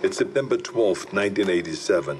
It's September 12th, 1987.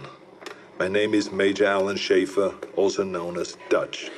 My name is Major Alan Schaefer, also known as Dutch,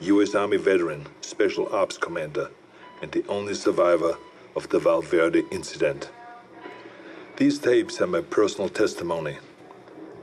U.S. Army veteran, Special Ops Commander, and the only survivor of the Valverde incident. These tapes are my personal testimony.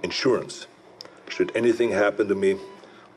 Insurance. Should anything happen to me,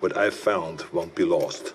what I found won't be lost.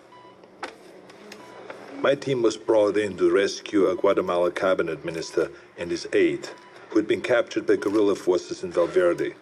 My team was brought in to rescue a Guatemala cabinet minister and his aide, who had been captured by guerrilla forces in Valverde.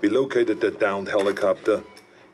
We located the downed helicopter,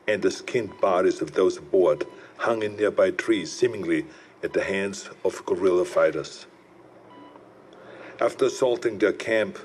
and the skinned bodies of those aboard hung in nearby trees, seemingly at the hands of guerrilla fighters. After assaulting their camp,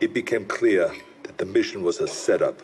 it became clear that the mission was a setup.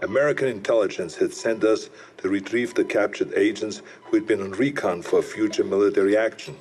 American intelligence had sent us to retrieve the captured agents who had been on recon for future military action.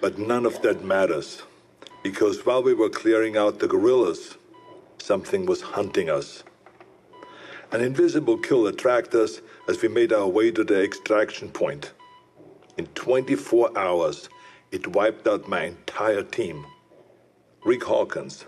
But none of that matters, because while we were clearing out the guerrillas, something was hunting us. An invisible killer tracked us as we made our way to the extraction point. In 24 hours, it wiped out my entire team. Rick Hawkins,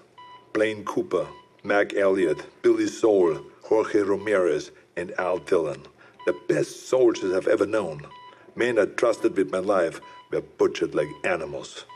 Blaine Cooper, Mac Elliott, Billy Soule, Jorge Ramirez, and Al Dillon. The best soldiers I've ever known. Men I trusted with my life were butchered like animals.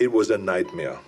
It was a nightmare.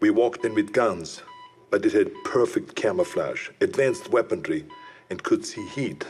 We walked in with guns, but it had perfect camouflage, advanced weaponry, and could see heat.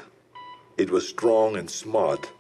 It was strong and smart,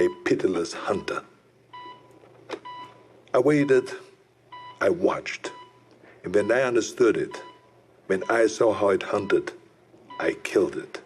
a pitiless hunter. I waited, I watched, and when I understood it, when I saw how it hunted, I killed it.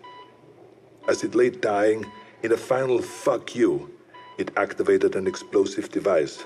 As it lay dying, in a final fuck you, it activated an explosive device.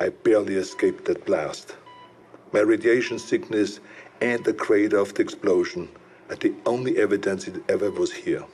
I barely escaped that blast. My radiation sickness and the crater of the explosion are the only evidence it ever was here.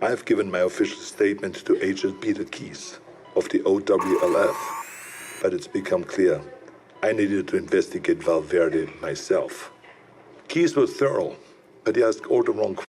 I have given my official statement to Agent Peter Keyes of the OWLF, but it's become clear I needed to investigate Valverde myself. Keyes was thorough, but he asked all the wrong questions.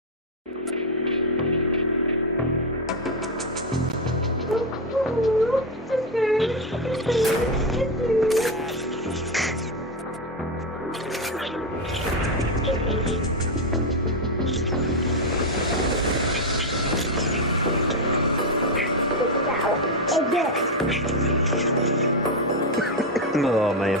Oh, man.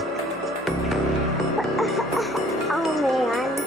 Oh, man.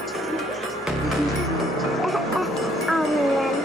Oh, man.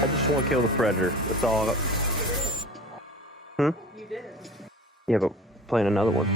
I just want to kill the predator. That's all. You did. Yeah, but playing another one.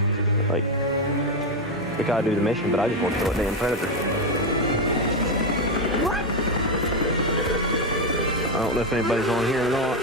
Like, we gotta do the mission, but I just want to kill a damn predator. What? don't know if anybody's on here or not.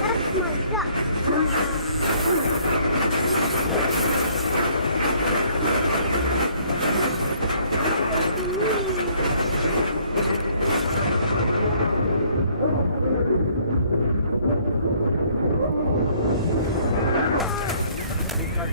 That's my duck.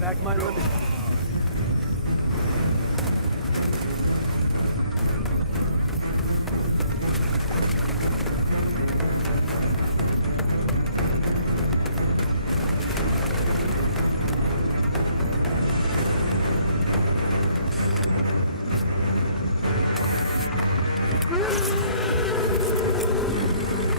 Back my limit.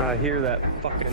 I hear that fucking...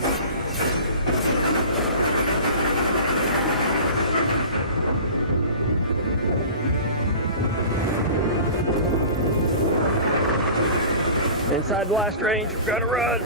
Inside blast range, we're gonna run!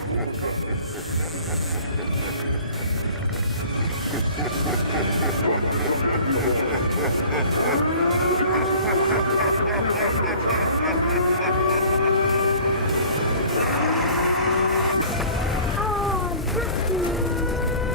Oh, Ducky,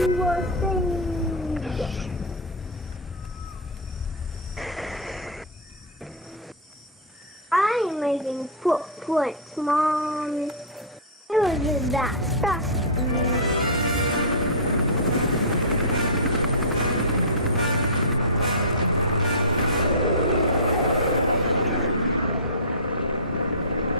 you were saved. I'm making footprints, Mom. It was that stuff.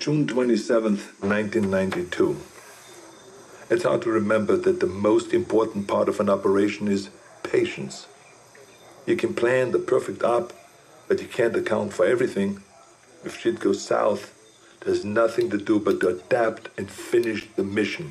June 27th, 1992. It's hard to remember that the most important part of an operation is patience. You can plan the perfect op, but you can't account for everything. If shit goes south, there's nothing to do but to adapt and finish the mission.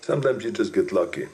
Sometimes you just get lucky.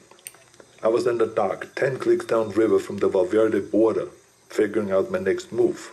I was in the dock, 10 clicks downriver from the Valverde border, figuring out my next move.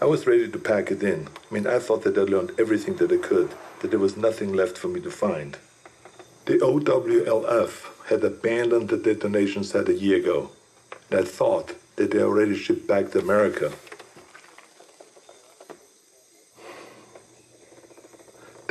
I was ready to pack it in. I thought that I learned everything that I could, that there was nothing left for me to find. The OWLF had abandoned the detonation site a year ago, and I thought that they already shipped back to America.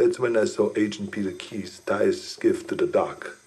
That's when I saw Agent Peter Keyes tie his skiff to the dock.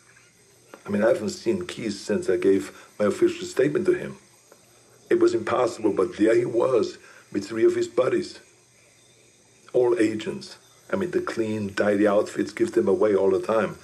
I mean, I haven't seen Keyes since I gave my official statement to him. It was impossible, but there he was, with 3 of his buddies. All agents. I mean, the clean, tidy outfits give them away all the time.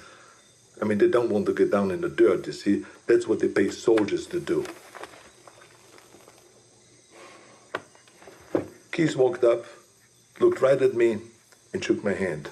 I mean, they don't want to get down in the dirt, you see. That's what they pay soldiers to do. Keyes walked up, looked right at me, and shook my hand.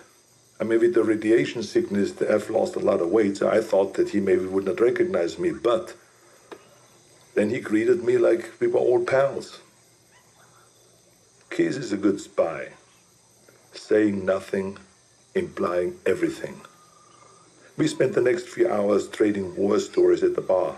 I mean, with the radiation sickness, I've lost a lot of weight, so I thought that he maybe would not recognize me, but then he greeted me like we were old pals. Keyes is a good spy, saying nothing, implying everything. We spent the next few hours trading war stories at the bar.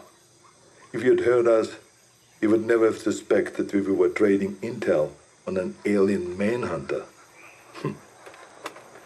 If you'd heard us, you would never have suspected that we were trading intel on an alien manhunter.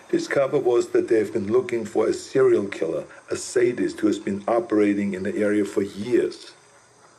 His cover was that they have been looking for a serial killer, a sadist who has been operating in the area for years,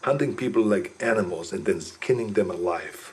hunting people like animals and then skinning them alive.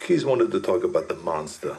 Keyes wanted to talk about the monster,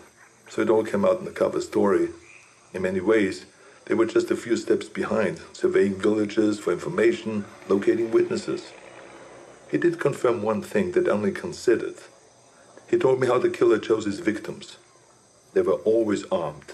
so it all came out in the cover story. In many ways, they were just a few steps behind, surveying villages for information, locating witnesses. He did confirm one thing that only considered. He told me how the killer chose his victims. They were always armed.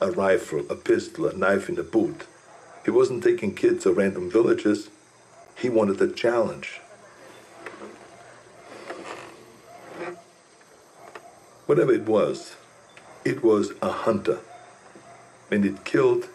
A rifle, a pistol, a knife in the boot. He wasn't taking kids or random villages. He wanted a challenge. Whatever it was a hunter. When it killed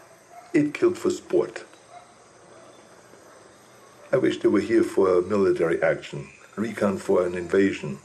for sport. I wish they were here for a military action, recon for an invasion.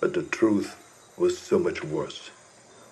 But the truth was so much worse.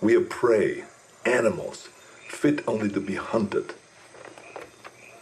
We are prey, animals, fit only to be hunted.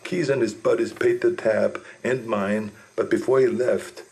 Keyes and his buddies paid the tab and mine, but before he left,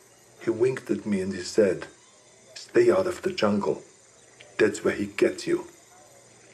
he winked at me and he said, "Stay out of the jungle. That's where he gets you."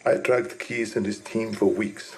I tracked Keyes and his team for weeks,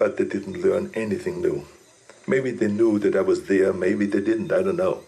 but they didn't learn anything new. Maybe they knew that I was there, maybe they didn't, I don't know.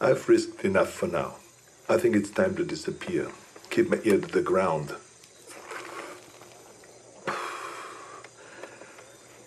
I've risked enough for now. I think it's time to disappear. Keep my ear to the ground.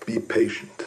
Be patient.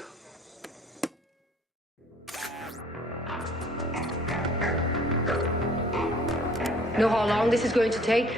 Know how long this is going to take?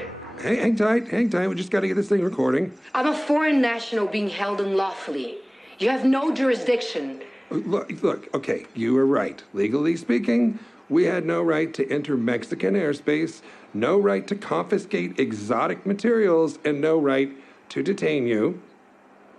Hang tight. We just got to get this thing recording. I'm a foreign national being held unlawfully. You have no jurisdiction. Look, okay, you were right. Legally speaking, we had no right to enter Mexican airspace, no right to confiscate exotic materials, and no right to detain you.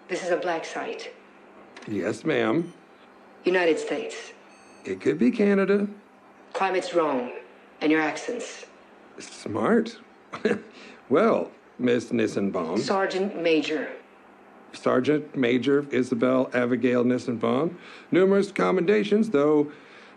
This is a black site. Yes, ma'am. United States. It could be Canada. Climate's wrong. And your accents. Smart. Well, Miss Nissenbaum. Sergeant Major. Sergeant Major Isabel Abigail Nissenbaum. Numerous commendations, though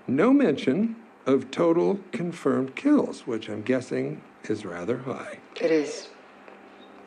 no mention of total confirmed kills, which I'm guessing is rather high. It is.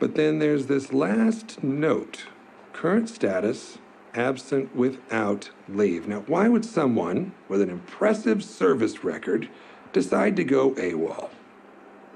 But then there's this last note. Current status, absent without leave. Now, why would someone with an impressive service record decide to go AWOL?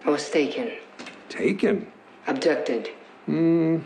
I was taken. Taken? Abducted. That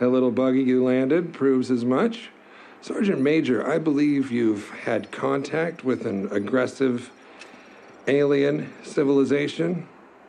little buggy you landed proves as much. Sergeant Major, I believe you've had contact with an aggressive alien civilization,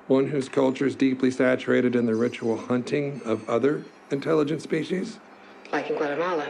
one whose culture is deeply saturated in the ritual hunting of other intelligent species? Like in Guatemala.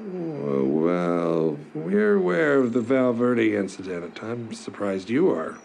Well, we're aware of the Val Verde incident. I'm surprised you are.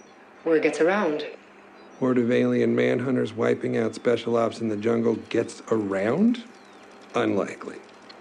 Word gets around. Horde of alien manhunters wiping out special ops in the jungle gets around? Unlikely.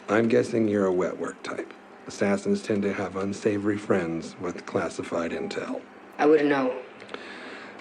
I'm guessing you're a wet work type. Assassins tend to have unsavory friends with classified intel. I wouldn't know.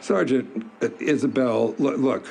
Sergeant Isabel, look,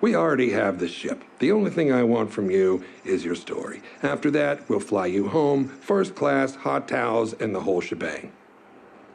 we already have the ship. The only thing I want from you is your story. After that, we'll fly you home, first class, hot towels, and the whole shebang.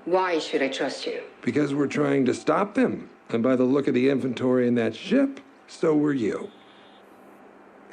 Why should I trust you? Because we're trying to stop them. And by the look of the inventory in that ship, so were you.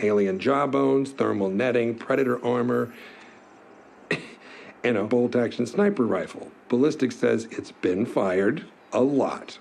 Alien jawbones, thermal netting, predator armor, and a bolt-action sniper rifle. Ballistics says it's been fired a lot.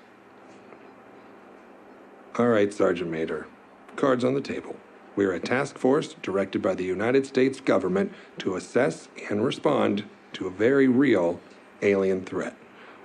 All right, Sergeant Major. Cards on the table. We're a task force directed by the United States government to assess and respond to a very real alien threat.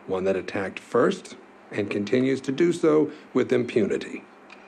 One that attacked first and continues to do so with impunity.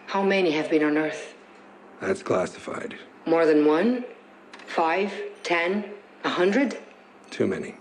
How many have been on Earth? That's classified. More than one? 5, 10, 100? Too many.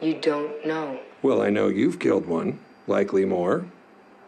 You don't know. Well, I know you've killed one, likely more.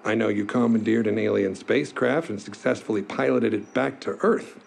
I know you commandeered an alien spacecraft and successfully piloted it back to Earth.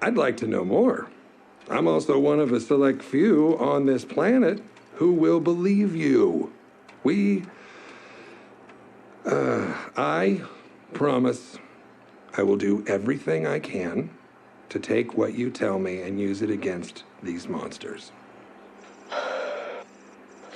I'd like to know more. I'm also one of a select few on this planet who will believe you. I promise I will do everything I can to take what you tell me and use it against these monsters.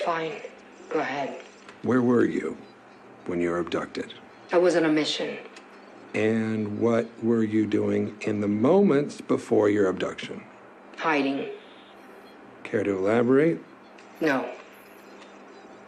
Fine. Go ahead. Where were you when you were abducted? I was on a mission. And what were you doing in the moments before your abduction? Hiding. Care to elaborate? No.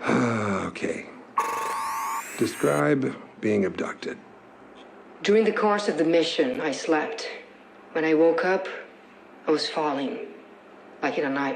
Okay. Describe being abducted. During the course of the mission, I slept. When I woke up, I was falling, like in a nightmare.